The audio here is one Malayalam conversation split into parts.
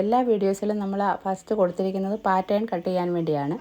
എല്ലാ വീഡിയോസിലും നമ്മൾ ഫസ്റ്റ് കൊടുത്തിരിക്കുന്നത് പാറ്റേൺ കട്ട് ചെയ്യാൻ വേണ്ടിയാണ്.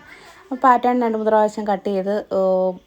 പാറ്റേൺ 2-3 പ്രാവശ്യം കട്ട് ചെയ്ത്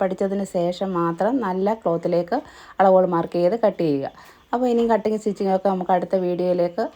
പഠിച്ചതിന് ശേഷം മാത്രം നല്ല ക്ലോത്തിലേക്ക് അളവുകൾ മാർക്ക് ചെയ്ത് കട്ട് ചെയ്യുക. അപ്പോൾ ഇനിയും കട്ടിങ് സ്റ്റിച്ചിങ്ങൊക്കെ നമുക്ക് അടുത്ത വീഡിയോയിലേക്ക്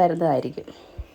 തരുന്നതായിരിക്കും.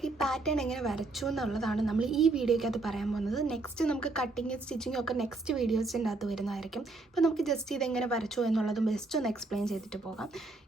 ഈ പാറ്റേൺ എങ്ങനെ വരച്ചു എന്നുള്ളതാണ് നമ്മൾ ഈ വീഡിയോയ്ക്കകത്ത് പറയാൻ പോകുന്നത്. നെക്സ്റ്റ് നമുക്ക് കട്ടിങ് സ്റ്റിച്ചിങ്ങും ഒക്കെ നെക്സ്റ്റ് വീഡിയോസിൻ്റെ അകത്ത് വരുന്നതായിരിക്കും. ഇപ്പോൾ നമുക്ക് ജസ്റ്റ് ഇതെങ്ങനെ വരച്ചു എന്നുള്ളതും ബെസ്റ്റ് ഒന്ന് എക്സ്പ്ലെയിൻ ചെയ്തിട്ട് പോകാം.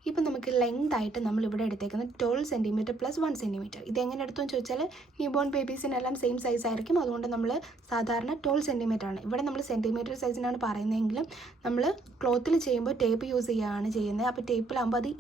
ഇപ്പോൾ നമുക്ക് ലെങ്ത് ആയിട്ട് നമ്മളിവിടെ എടുത്തേക്കുന്നത് 12 സെൻറ്റിമീറ്റർ + 1 സെൻറ്റിമീറ്റർ. ഇതെങ്ങനെ എടുത്തുവെന്ന് ചോദിച്ചാൽ ന്യൂ ബോൺ ബേബീസിനെല്ലാം സെയിം സൈസ് ആയിരിക്കും. അതുകൊണ്ട് നമ്മൾ സാധാരണ 12 സെൻറ്റിമീറ്റർ ആണ്. ഇവിടെ നമ്മൾ സെൻറ്റിമീറ്റർ സൈസിനാണ് പറയുന്നതെങ്കിലും നമ്മൾ ക്ലോത്തിൽ ചെയ്യുമ്പോൾ ടേപ്പ് യൂസ് ചെയ്യുകയാണ് ചെയ്യുന്നത്. അപ്പോൾ ടേപ്പിലാകുമ്പോൾ അത്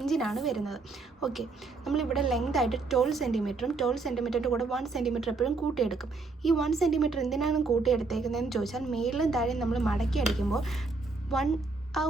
ഇഞ്ചിനാണ് വരുന്നത്. ഓക്കെ, നമ്മളിവിടെ ലെങ്ത് ആയിട്ട് 12 സെൻറ്റിമീറ്ററും 12 സെൻറ്റിമീറ്ററിൻ്റെ കൂടെ 1 സെൻറ്റിമീറ്റർ എപ്പോഴും കൂട്ടിയെടുക്കും. ഈ 1 സെൻറ്റിമീറ്റർ എന്തിനാണ് കൂട്ടിയെടുത്തേക്കുന്നതെന്ന് ചോദിച്ചാൽ മേളിലും താഴെയും നമ്മൾ മടക്കി അടിക്കുമ്പോൾ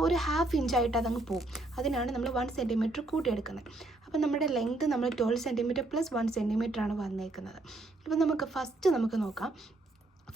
ഒരു ½ ഇഞ്ചായിട്ട് അതങ്ങ് പോകും. അതിനാണ് നമ്മൾ 1 സെൻറ്റിമീറ്റർ കൂട്ടിയെടുക്കുന്നത്. അപ്പോൾ നമ്മുടെ ലെങ്ത് നമ്മൾ 12 സെൻറ്റിമീറ്റർ + 1 സെൻറ്റിമീറ്റർ ആണ് വന്നേക്കുന്നത്. അപ്പോൾ നമുക്ക് ഫസ്റ്റ് നോക്കാം.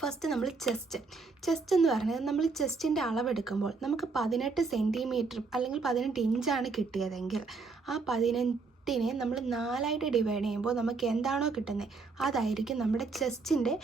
ഫസ്റ്റ് നമ്മൾ ചെസ്റ്റ് എന്ന് പറയുന്നത് നമ്മൾ ചെസ്റ്റിൻ്റെ അളവെടുക്കുമ്പോൾ നമുക്ക് 18 സെൻറ്റിമീറ്റർ അല്ലെങ്കിൽ 18 ഇഞ്ചാണ് കിട്ടിയതെങ്കിൽ ആ 18നെ നമ്മൾ 4ആയിട്ട് ഡിവൈഡ് ചെയ്യുമ്പോൾ നമുക്ക് എന്താണോ കിട്ടുന്നത് അതായിരിക്കും നമ്മുടെ ചെസ്റ്റിൻ്റെ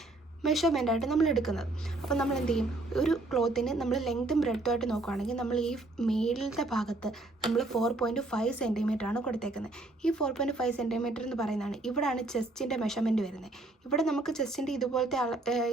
മെഷർമെൻ്റായിട്ട് നമ്മൾ എടുക്കുന്നത്. അപ്പോൾ നമ്മൾ എന്ത് ചെയ്യും, ഒരു ക്ലോത്തിന് നമ്മൾ ലെങ്ത്തും ബ്രെഡ്ത്തുമായിട്ട് നോക്കുകയാണെങ്കിൽ നമ്മൾ ഈ മേളിലത്തെ ഭാഗത്ത് നമ്മൾ 4.5 സെൻറ്റിമീറ്റർ ആണ് കൊടുത്തേക്കുന്നത്. ഈ 4.5 സെൻറ്റിമീറ്റർ എന്ന് പറയുന്നതാണ് ഇവിടെയാണ് ചെസ്റ്റിൻ്റെ മെഷർമെൻറ്റ് വരുന്നത്. ഇവിടെ നമുക്ക് ചെസ്റ്റിൻ്റെ ഇതുപോലത്തെ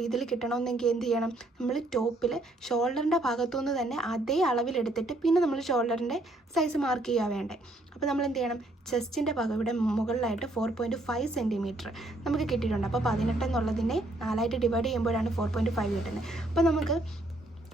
ഇതിൽ കിട്ടണമെന്നെങ്കിൽ എന്ത് ചെയ്യണം, നമ്മൾ ടോപ്പിൽ ഷോൾഡറിൻ്റെ ഭാഗത്തുനിന്ന് തന്നെ അതേ അളവിലെടുത്തിട്ട് പിന്നെ നമ്മൾ ഷോൾഡറിൻ്റെ സൈസ് മാർക്ക് ചെയ്യുക വേണ്ടേ. അപ്പോൾ നമ്മൾ എന്ത് ചെയ്യണം, ചെസ്റ്റിൻ്റെ ഭാഗം ഇവിടെ മുകളിലായിട്ട് 4.5 സെൻറ്റിമീറ്റർ നമുക്ക് കിട്ടിയിട്ടുണ്ട്. അപ്പോൾ 18 എന്നുള്ളതിനെ 4ആയിട്ട് ഡിവൈഡ് ചെയ്യുമ്പോഴാണ് 4.5 കിട്ടുന്നത്. അപ്പോൾ നമുക്ക്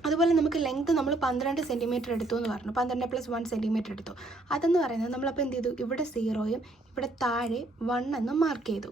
അതുപോലെ നമുക്ക് ലെങ്ത്ത് നമ്മൾ 12 സെൻറ്റിമീറ്റർ എടുത്തു എന്ന് പറഞ്ഞു. 12 + 1 സെൻറ്റിമീറ്റർ എടുത്തു. അതെന്ന് പറയുന്നത് നമ്മളപ്പോൾ എന്ത് ചെയ്തു, ഇവിടെ 0യും ഇവിടെ താഴെ 1 എന്നും മാർക്ക് ചെയ്തു.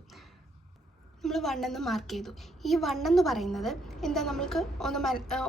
നമ്മൾ 1 എന്ന് മാർക്ക് ചെയ്തു. ഈ 1 എന്ന് പറയുന്നത് എന്താ, നമ്മൾക്ക്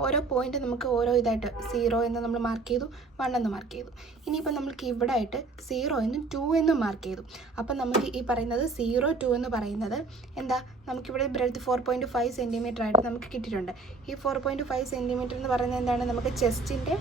ഓരോ പോയിന്റ് നമുക്ക് ഓരോ ഇതായിട്ട് 0 എന്ന് നമ്മൾ മാർക്ക് ചെയ്തു, 1 എന്ന് മാർക്ക് ചെയ്തു. ഇനിയിപ്പോൾ നമ്മൾക്ക് ഇവിടെ ആയിട്ട് 0 എന്നും 2 എന്നും മാർക്ക് ചെയ്തു. അപ്പം നമുക്ക് ഈ പറയുന്നത് 0, 2 എന്ന് പറയുന്നത് എന്താ, നമുക്കിവിടെ ബ്രെഡ്ത്ത് 4.5 സെൻറ്റിമീറ്റർ ആയിട്ട് നമുക്ക് കിട്ടിയിട്ടുണ്ട്. ഈ 4.5 സെൻറ്റിമീറ്റർ എന്ന് പറയുന്നത് എന്താണ്, നമുക്ക് ചെസ്റ്റിൻ്റെ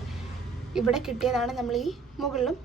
ഇവിടെ കിട്ടിയതാണ് നമ്മൾ ഈ മുകളിലും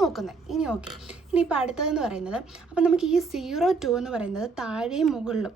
നോക്കുന്നത്. ഇനി ഓക്കെ, ഇനിയിപ്പോൾ അടുത്തതെന്ന് പറയുന്നത്, അപ്പോൾ നമുക്ക് ഈ 0, 2 എന്ന് പറയുന്നത് താഴെയും മുകളിലും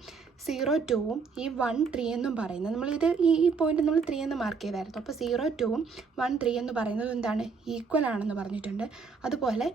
0, 2ഉം ഈ 1, 3 എന്നും പറയുന്നത് നമ്മളിത് ഈ പോയിന്റ് നമ്മൾ 3 എന്ന് മാർക്ക് ചെയ്തായിരുന്നു. അപ്പോൾ 0, 2ഉം 1, 3 എന്ന് പറയുന്നത് എന്താണ്, ഈക്വൽ ആണെന്ന് പറഞ്ഞിട്ടുണ്ട്. അതുപോലെ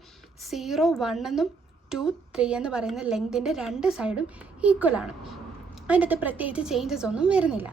0, 1 എന്നും 2, 3 എന്ന് പറയുന്ന ലെങ്തിൻ്റെ 2 സൈഡും ഈക്വൽ ആണ്. അതിൻ്റെ അകത്ത് പ്രത്യേകിച്ച് ചേഞ്ചസ് ഒന്നും വരുന്നില്ല.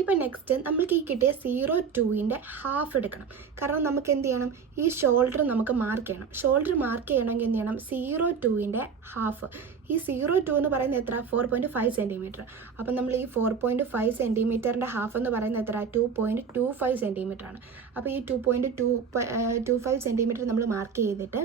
ഇപ്പോൾ നെക്സ്റ്റ് നമ്മൾക്ക് ഈ കിട്ടിയ 0, 2ൻ്റെ ഹാഫ് എടുക്കണം. കാരണം നമുക്ക് എന്ത് ചെയ്യണം, ഈ ഷോൾഡർ നമുക്ക് മാർക്ക് ചെയ്യണം. ഷോൾഡർ മാർക്ക് ചെയ്യണമെങ്കിൽ എന്ത് ചെയ്യണം, 0, 2ൻ്റെ ഹാഫ്. ഈ 0, 2 എന്ന് പറയുന്നത് എത്ര, 4.5 സെൻറ്റിമീറ്റർ. അപ്പം നമ്മൾ ഈ 4.5 സെൻറ്റിമീറ്ററിൻ്റെ ഹാഫ് എന്ന് പറയുന്നത് എത്ര, 2.25 സെൻറ്റിമീറ്റർ ആണ്. അപ്പോൾ ഈ 2.25 സെൻറ്റിമീറ്റർ നമ്മൾ മാർക്ക് ചെയ്തിട്ട്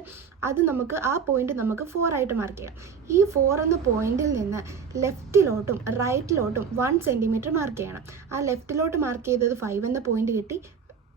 അത് നമുക്ക് ആ പോയിന്റ് നമുക്ക് 4 ആയിട്ട് മാർക്ക് ചെയ്യാം. ഈ 4 എന്ന പോയിന്റിൽ നിന്ന് ലെഫ്റ്റിലോട്ടും റൈറ്റിലോട്ടും 1 സെൻറ്റിമീറ്റർ മാർക്ക് ചെയ്യണം. ആ ലെഫ്റ്റിലോട്ട് മാർക്ക് ചെയ്തത് 5 എന്ന പോയിന്റ് കിട്ടി.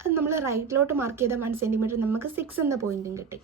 അത് നമ്മൾ റൈറ്റിലോട്ട് മാർക്ക് ചെയ്ത 1 സെൻറ്റിമീറ്റർ നമുക്ക് 6 എന്ന പോയിന്റും കിട്ടി.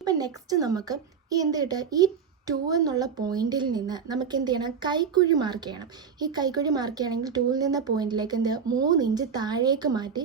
ഇപ്പം നെക്സ്റ്റ് നമുക്ക് ഈ എന്ത് കിട്ടുക, ഈ 2 എന്നുള്ള പോയിന്റിൽ നിന്ന് നമുക്ക് എന്ത് ചെയ്യണം, കൈക്കുഴി മാർക്ക് ചെയ്യണം. ഈ കൈക്കുഴി മാർക്ക് ചെയ്യണമെങ്കിൽ 2ൽ നിന്ന് പോയിന്റിലേക്ക് എന്ത് 3 ഇഞ്ച് താഴേക്ക് മാറ്റി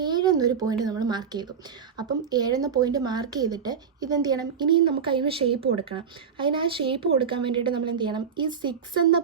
7 എന്നൊരു പോയിന്റ് നമ്മൾ മാർക്ക് ചെയ്തു. അപ്പം 7 എന്ന പോയിന്റ് മാർക്ക് ചെയ്തിട്ട് ഇതെന്ത് ചെയ്യണം, ഇനിയും നമുക്ക് അതിന് ഷേപ്പ് കൊടുക്കണം. അതിന് ആ ഷേപ്പ് കൊടുക്കാൻ വേണ്ടിയിട്ട് നമ്മൾ എന്ത് ചെയ്യണം, ഈ 6 എന്ന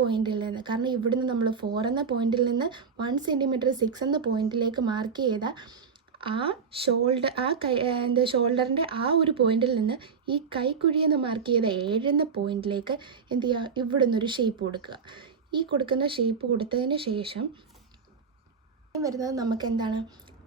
പോയിന്റിൽ നിന്ന്, കാരണം ഇവിടുന്ന് നമ്മൾ 4 എന്ന പോയിന്റിൽ നിന്ന് 1 സെൻറ്റിമീറ്റർ 6 എന്ന പോയിന്റിലേക്ക് മാർക്ക് ചെയ്ത ആ ഷോൾഡറിൻ്റെ ആ ഒരു പോയിന്റിൽ നിന്ന് ഈ കൈക്കുഴിയെന്ന് മാർക്ക് ചെയ്ത 7 എന്ന പോയിന്റിലേക്ക് എന്ത് ചെയ്യുക, ഇവിടെ നിന്നൊരു ഷേപ്പ് കൊടുക്കുക. ഈ കൊടുക്കുന്ന ഷേപ്പ് കൊടുത്തതിന് ശേഷം വരുന്നത് നമുക്ക് എന്താണ്,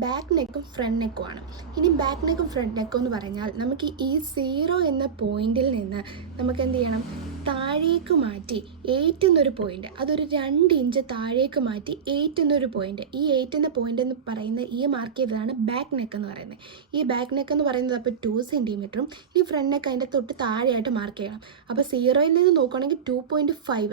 ബാക്ക് നെക്കും ഫ്രണ്ട് നെക്കുമാണ്. ഇനി ബാക്ക് നെക്കും ഫ്രണ്ട് നെക്കും എന്ന് പറഞ്ഞാൽ നമുക്ക് ഈ 0 എന്ന പോയിന്റിൽ നിന്ന് നമുക്ക് എന്ത് ചെയ്യണം, താഴേക്ക് മാറ്റി 8 എന്നൊരു പോയിന്റ്, അതൊരു 2 ഇഞ്ച് താഴേക്ക് മാറ്റി 8 എന്നൊരു പോയിന്റ്. ഈ 8 എന്ന പോയിന്റ് എന്ന് പറയുന്നത് ഈ മാർക്ക് ചെയ്തതാണ് ബാക്ക് നെക്ക് എന്ന് പറയുന്നത്. ഈ ബാക്ക് നെക്ക് എന്ന് പറയുന്നത് അപ്പോൾ 2 സെൻറ്റിമീറ്ററും ഈ ഫ്രണ്ട് നെക്ക് അതിൻ്റെ തൊട്ട് താഴെയായിട്ട് മാർക്ക് ചെയ്യണം. അപ്പോൾ 0യിൽ നിന്ന് നോക്കുകയാണെങ്കിൽ 2.5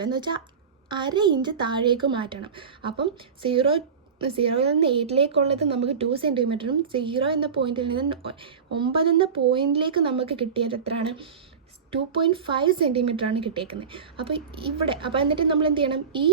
എന്ന് വെച്ചാൽ 1/2 ഇഞ്ച് താഴേക്ക് മാറ്റണം. അപ്പം 0യിൽ നിന്ന് 8ലേക്കുള്ളത് നമുക്ക് 2 സെൻറ്റിമീറ്ററും 0 എന്ന പോയിന്റിൽ നിന്ന് 9 എന്ന പോയിന്റിലേക്ക് നമുക്ക് കിട്ടിയത് എത്രയാണ്, 2.5 സെൻറ്റിമീറ്റർ ആണ് കിട്ടിയേക്കുന്നത്. അപ്പോൾ എന്നിട്ട് നമ്മൾ എന്ത് ചെയ്യണം, ഈ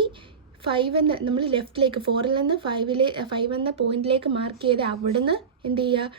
5 എന്ന നമ്മൾ ലെഫ്റ്റിലേക്ക് 4ൽ നിന്ന് 5 എന്ന പോയിന്റിലേക്ക് മാർക്ക് ചെയ്ത് അവിടുന്ന് എന്ത് ചെയ്യുക,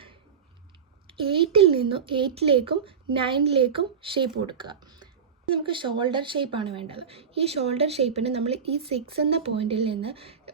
8-ൽ നിന്നും 8-ലേക്കും 9-ലേക്കും ഷേപ്പ് കൊടുക്കുക. നമുക്ക് ഷോൾഡർ ഷേപ്പാണ് വേണ്ടത്. ഈ ഷോൾഡർ ഷേപ്പിന് നമ്മൾ ഈ 6 എന്ന പോയിന്റിൽ നിന്ന്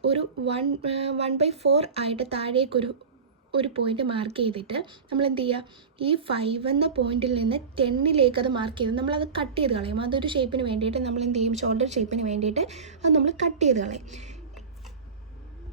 ഒരു 1/4 ആയിട്ട് താഴേക്കൊരു പോയിന്റ് മാർക്ക് ചെയ്തിട്ട് നമ്മൾ എന്ത് ചെയ്യുക, ഈ 5 എന്ന പോയിന്റിൽ നിന്ന് 10-ലേക്ക് അത് മാർക്ക് ചെയ്ത് നമ്മളത് കട്ട് ചെയ്ത് കളയും. അതൊരു ഷേപ്പിന് വേണ്ടിയിട്ട് നമ്മൾ എന്ത് ചെയ്യും, ഷോൾഡർ ഷേപ്പിന് വേണ്ടിയിട്ട് അത് നമ്മൾ കട്ട് ചെയ്ത് കളയും.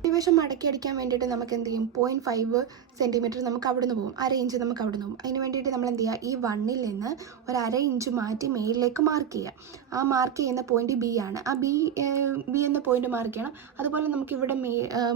അടിവശം മടക്കി അടിക്കാൻ വേണ്ടിയിട്ട് നമുക്ക് എന്ത് ചെയ്യും, 0.5 സെൻറ്റിമീറ്റർ നമുക്ക് അവിടെ നിന്ന് പോകും, 1/2 ഇഞ്ച് നമുക്ക് അവിടെ നിന്ന് പോകും. അതിന് വേണ്ടിയിട്ട് നമ്മൾ എന്ത് ചെയ്യുക, ഈ 1-ൽ നിന്ന് ഒരു 1/2 ഇഞ്ച് മാറ്റി മേളിലേക്ക് മാർക്ക് ചെയ്യുക. ആ മാർക്ക് ചെയ്യുന്ന പോയിന്റ് ബി ആണ്. ആ ബി എന്ന പോയിന്റ് മാർക്ക് ചെയ്യണം. അതുപോലെ നമുക്കിവിടെ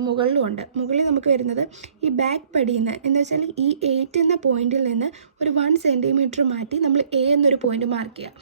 മുകളിലും ഉണ്ട്. മുകളിൽ നമുക്ക് വരുന്നത് ഈ ബാക്ക് പടിയിൽ നിന്ന് എന്ന് വെച്ചാൽ ഈ 8 എന്ന പോയിന്റിൽ നിന്ന് ഒരു 1 സെൻറ്റിമീറ്റർ മാറ്റി നമ്മൾ എ എന്നൊരു പോയിന്റ് മാർക്ക് ചെയ്യുക.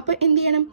അപ്പോൾ എന്ത് ചെയ്യണം,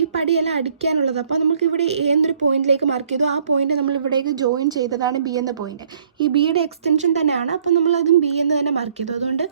ഈ പടിയെല്ലാം അടിക്കാനുള്ളത്. അപ്പോൾ നമുക്ക് ഇവിടെ എ എന്നൊരു പോയിന്റിലേക്ക് മാർക്ക് ചെയ്തു. ആ പോയിന്റ് നമ്മൾ ഇവിടേക്ക് ജോയിൻ ചെയ്തതാണ് ബി എന്ന പോയിന്റ്. ഈ ബിയുടെ എക്സ്റ്റൻഷൻ തന്നെയാണ്. അപ്പോൾ നമ്മളതും ബി എന്ന് തന്നെ മാർക്ക് ചെയ്തു. അതുകൊണ്ട്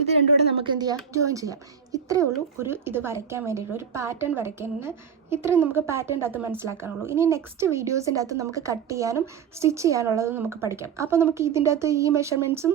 ഇത് രണ്ടും കൂടെ നമുക്ക് എന്ത് ചെയ്യാം, ജോയിൻ ചെയ്യാം. ഇത്രയേ ഉള്ളൂ ഇത് വരയ്ക്കാൻ വേണ്ടിയിട്ട്, ഒരു പാറ്റേൺ വരയ്ക്കാന് ഇത്രയും നമുക്ക് പാറ്റേണിൻ്റെ അകത്ത് മനസ്സിലാക്കാനുള്ളൂ. ഇനി നെക്സ്റ്റ് വീഡിയോസിൻ്റെ അകത്ത് നമുക്ക് കട്ട് ചെയ്യാനും സ്റ്റിച്ച് ചെയ്യാനുള്ളതും നമുക്ക് പഠിക്കാം. അപ്പോൾ നമുക്ക് ഇതിൻ്റെ അകത്ത് ഈ മെഷർമെൻറ്റ്സും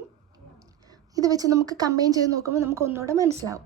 ഇത് വെച്ച് നമുക്ക് കമ്പൈൻ ചെയ്ത് നോക്കുമ്പോൾ നമുക്ക് ഒന്നുകൂടെ മനസ്സിലാവും.